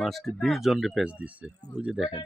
মাছটি 20 জনের প্যাঁচ দিচ্ছে। ওই যে দেখেন,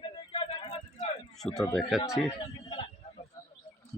সুতা দেখাচ্ছি,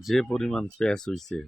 যে পরিমাণ প্যাঁচ হইছে।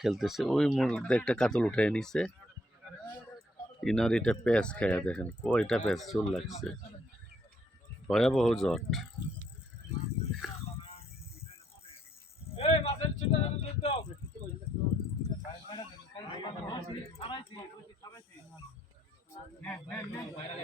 খেলতেছে, ওই মধ্যে একটা কাতল উঠায় নিছে। ইনার এটা প্যাঁচ খায়া দেখেন কয়টা প্যাঁচ চোর লাগছে, ভয়াবহ জট।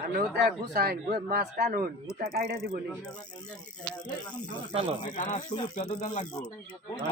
আমি ওটা গুছাই মাছ টানুন ওটা কাইটা দিব নি চলো টানা শুরু কত দাম লাগবে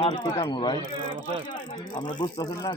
আর কি কাম ভাই আমরা বুঝতেছেন না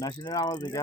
মেশিনের আওয়াজ দিকে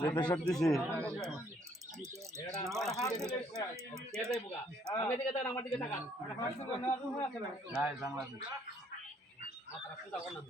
যে প্রেশার দিছি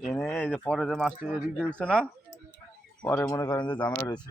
এনে এই যে পরে যে মাছটি এদিক দিয়ে ঢুকছে না, পরে মনে করেন যে ঝামেলা রয়েছে।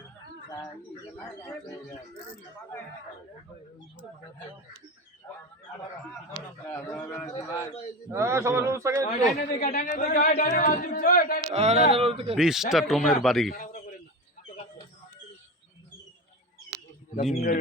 বিশটা টমের বাড়ি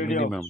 মিনিমাম।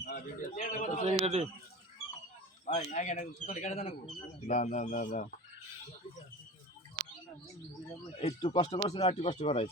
একটু কষ্ট করছি না, একটু কষ্ট করাই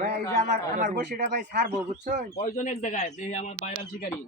ভাই এই যে আমার বসিটা ভাই ছাড়বো বুঝছো কয়জন এক জায়গায় দেখি আমার ভাইরাল শিকারী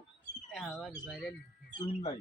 ভাইরাল তুহিন ভাই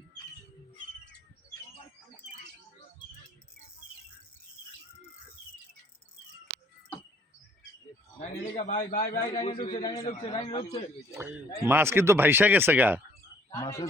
মাছ কিন্তু ভাইসা গেছে গা।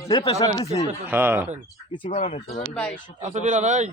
যে প্রেশার দিছি হ্যাঁ, কিছু করার নেই তো ভাই।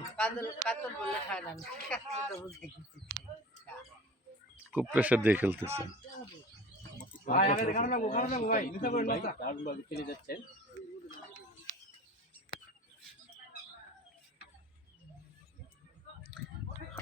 খুব প্রেশার দিয়ে খেলতেছে।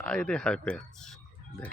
হায় রে হায় প্যাচ, দেখ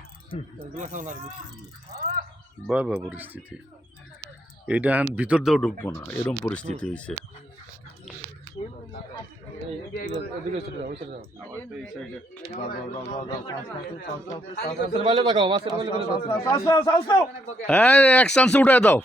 ভয়াবহ পরিস্থিতি। এইটা ভিতর দিয়েও ঢুকবো না, এরকম পরিস্থিতি হয়েছে। হ্যাঁ, এক চান্সে উঠায় দাও।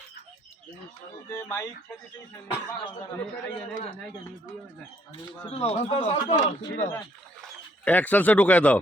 এক চান্সে ঢুকায় দাও।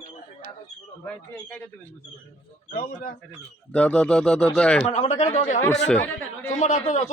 উঠছে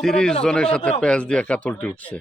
30 জনের সাথে প্যাঁচ দিয়ে কাতলটি উঠছে।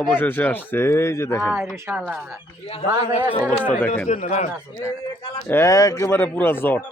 অবশেষে আসছে। এই যে দেখেন অবস্থা, দেখেন একেবারে পুরা জট।